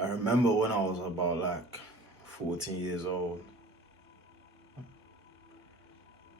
I remember when I was about like 14 years old.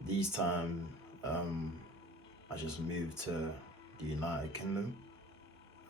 These time, um, I just moved to the United Kingdom.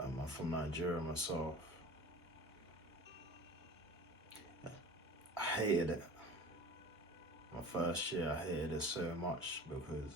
I'm from Nigeria myself. I hated it. My first year, I hated it so much because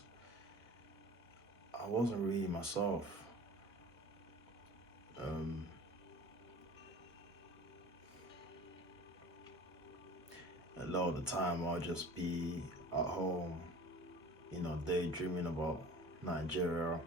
I wasn't really myself. Um, a lot of the time, I'll just be at home, daydreaming about Nigeria.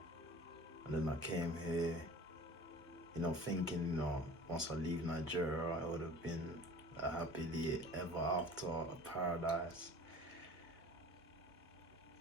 And then I came here, thinking, once I leave Nigeria, it would have been a happily ever after, a paradise.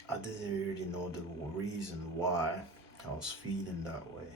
I didn't really know the reason why I was feeling that way.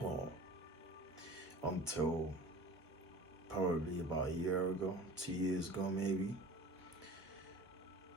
Well, until probably about a year ago, 2 years ago maybe.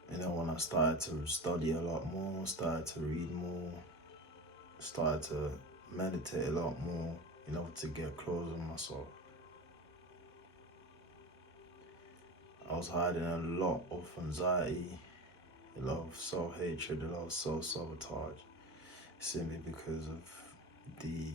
When I started to study a lot more, started to read more, started to meditate a lot more, to get closer to myself. I was hiding a lot of anxiety, a lot of self-hatred, a lot of self-sabotage, simply because of the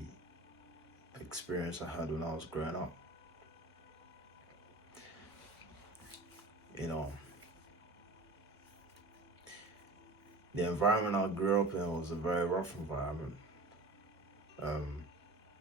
experience I had when I was growing up. You know, the environment I grew up in was a very rough environment.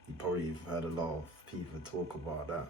You probably have heard a lot of people talk about that.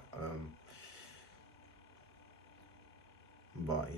But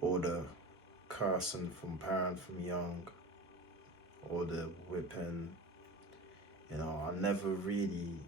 all the cursing from parents from young, all the whipping, I never really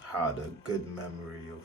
had a good memory of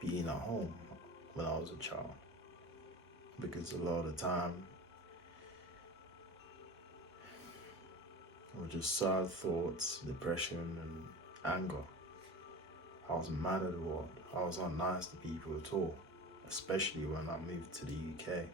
being at home when I was a child. Because a lot of the time, it was just sad thoughts, depression, and anger. I was mad at the world. I was not nice to people at all, especially when I moved to the UK.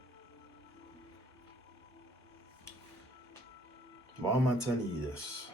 Why am I telling you this?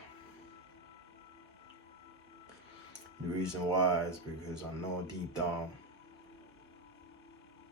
The reason why is because I know deep down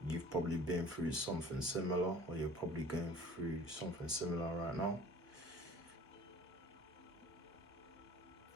you've probably been through something similar, or you're probably going through something similar right now.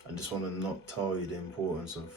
I just want to not tell you the importance of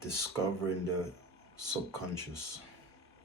discovering the subconscious,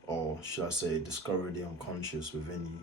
or should I say, discover the unconscious within you.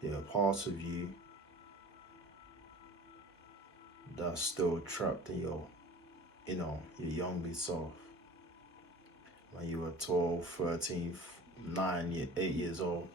There are parts of you that's still trapped in your younger self. When you were 12, 13, 9, 8 years old,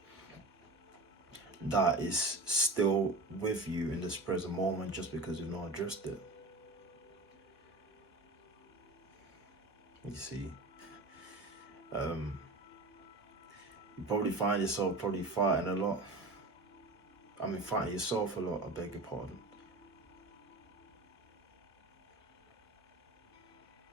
that is still with you in this present moment just because you've not addressed it. You see, you probably find yourself fighting a lot. Fighting yourself a lot, I beg your pardon.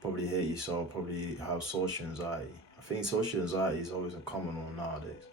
Probably hate yourself, probably have social anxiety. I think social anxiety is always a common one nowadays.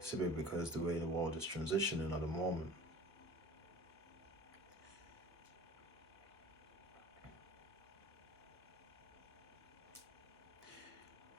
Simply because the way the world is transitioning at the moment.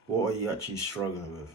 What are you actually struggling with?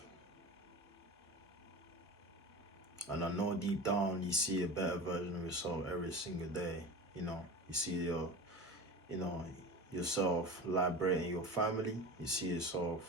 And I know deep down you see a better version of yourself every single day. You see yourself liberating your family. You see yourself,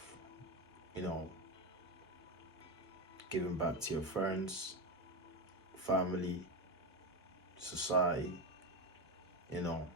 you know, giving back to your friends, family, society. You know,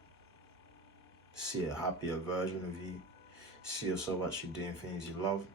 see a happier version of you. See yourself actually doing things you love.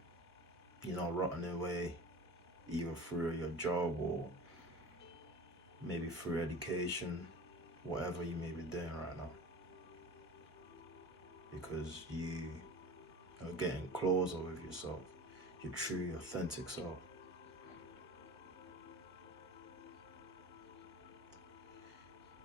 You're not rotting away either through your job or maybe through education, whatever you may be doing right now. Because you are getting closer with yourself, your true, authentic self.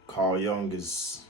Carl Jung is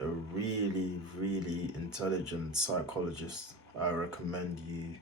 a really, really intelligent psychologist. I recommend you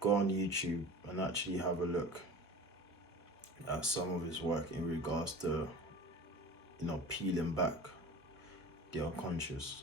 go on YouTube and actually have a look at some of his work in regards to, peeling back the unconscious.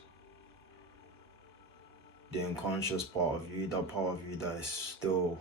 The unconscious part of you, that part of you that is still,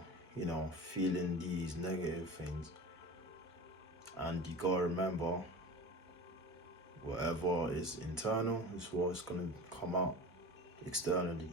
feeling these negative things. And you gotta remember, whatever is internal is what's gonna come out externally,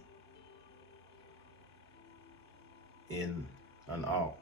in and out.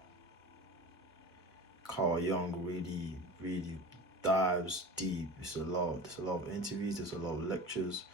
Carl Jung really, really dives deep. There's a lot of interviews, there's a lot of lectures,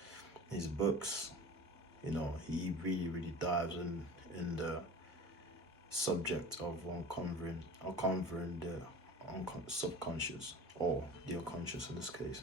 his books. He really, really dives in the subject of uncovering the subconscious, or the unconscious in this case.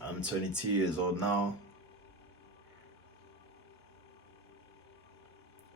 I'm 22 years old now,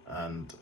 and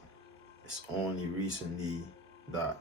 it's only recently that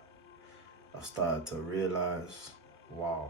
I started to realize, wow,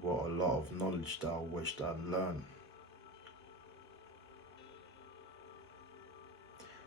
what a lot of knowledge that I wished I'd learned.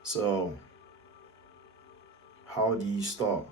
So, how do you start?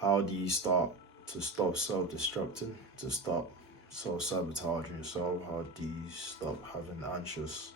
How do you start to stop self-destructing, to stop self-sabotaging yourself? How do you stop having anxious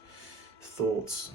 thoughts?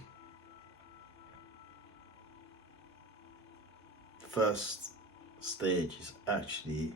First stage is actually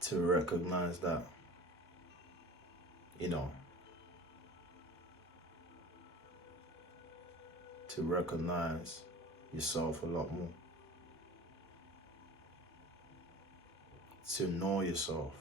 to recognize that, to recognize yourself a lot more. To know yourself,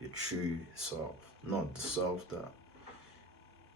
your true self, not the self that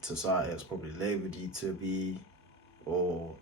society has probably labeled you to be, or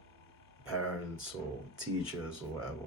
parents or teachers or whatever.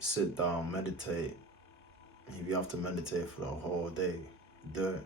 Sit down, meditate. If you have to meditate for the whole day, do it.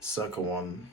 Second one,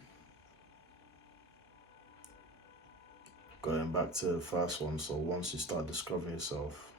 going back to the first one, so once you start discovering yourself,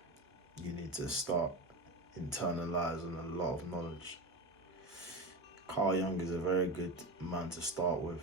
you need to start internalizing a lot of knowledge. Carl Jung is a very good man to start with.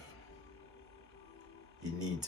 You need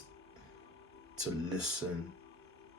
to listen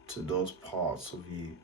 to those parts of you,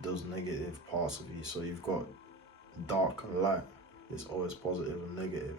those negative parts of you. So you've got dark and light. There's always positive and negative.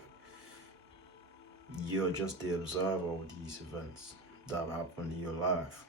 You're just the observer of these events that have happened in your life.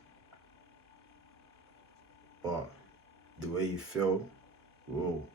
But the way you feel will,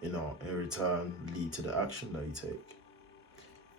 in return, lead to the action that you take.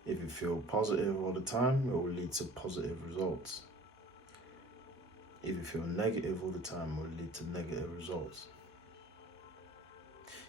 If you feel positive all the time, it will lead to positive results. If you feel negative all the time, it will lead to negative results.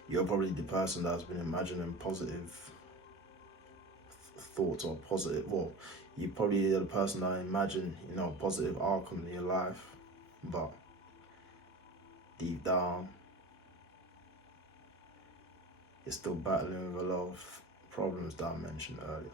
You're probably the person that's been imagining positive thoughts, or positive, well, you probably are the person that imagine, positive outcome in your life, but deep down, you're still battling with a lot of problems that I mentioned earlier.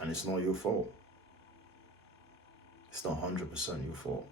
And it's not your fault. It's not 100% your fault.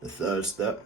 The third step,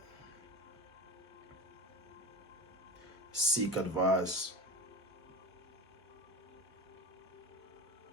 seek advice.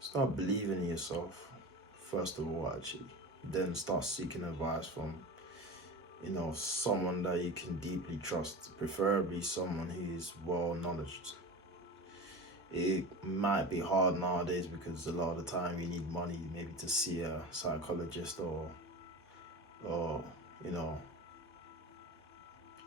Start believing in yourself, first of all, actually. Then start seeking advice from, someone that you can deeply trust, preferably someone who is well knowledgeable. It might be hard nowadays because a lot of the time you need money, maybe to see a psychologist, or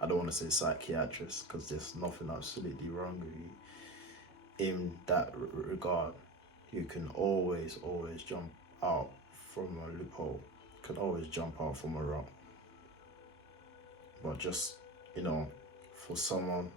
I don't want to say psychiatrist, because there's nothing absolutely wrong with you in that regard. You can always jump out from a loophole, can always jump out from a rock. But just, for someone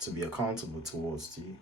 to be accountable towards you,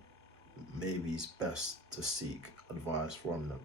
maybe it's best to seek advice from them.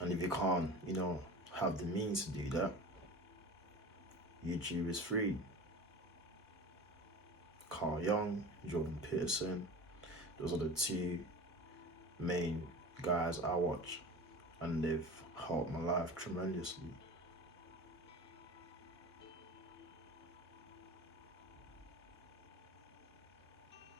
And if you can't, have the means to do that, YouTube is free. Carl Jung, Jordan Peterson, those are the two main guys I watch, and they've helped my life tremendously.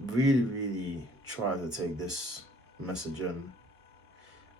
Really, really try to take this message in.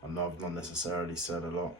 I know I've not necessarily said a lot,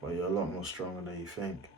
but you're a lot more stronger than you think.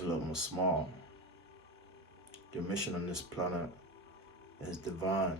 A lot more smart. Your mission on this planet is divine.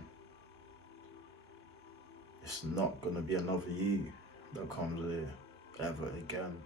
It's not gonna be another you that comes here ever again.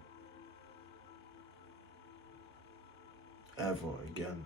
Ever again.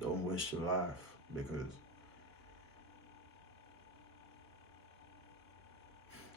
Don't waste your life, because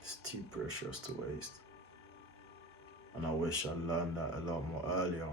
it's too precious to waste. And I wish I learned that a lot more earlier.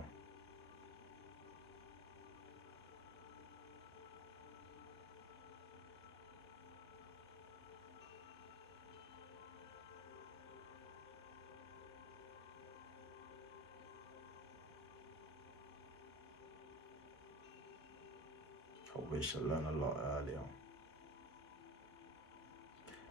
I wish I learned a lot earlier.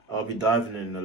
I'll be diving in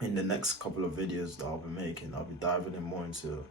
in the next couple of videos that I'll be making. I'll be diving in more into,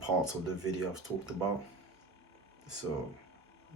parts of the video I've talked about. So,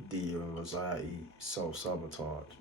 the anxiety, self-sabotage,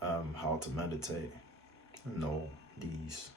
how to meditate, these,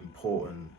important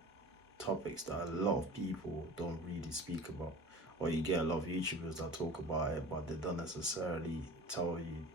topics that a lot of people don't really speak about. Or you get a lot of YouTubers that talk about it, but they don't necessarily tell you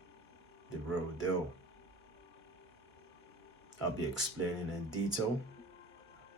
the real deal. I'll be explaining in detail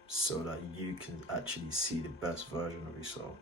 so that you can actually see the best version of yourself.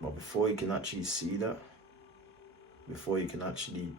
But before you can actually see that, before you can actually,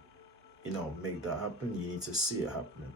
make that happen, you need to see it happening.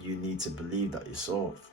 You need to believe that yourself.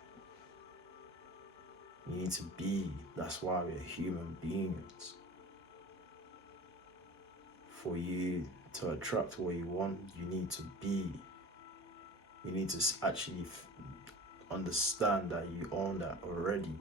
You need to be. That's why we're human beings. For you to attract what you want, you need to be. You need to actually understand that you own that already.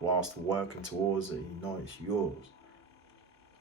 Whilst working towards it, it's yours.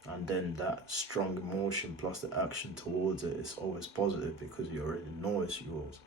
And then that strong emotion plus the action towards it is always positive, because you already know it's yours.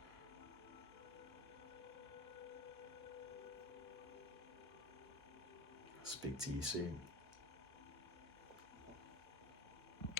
Speak to you soon.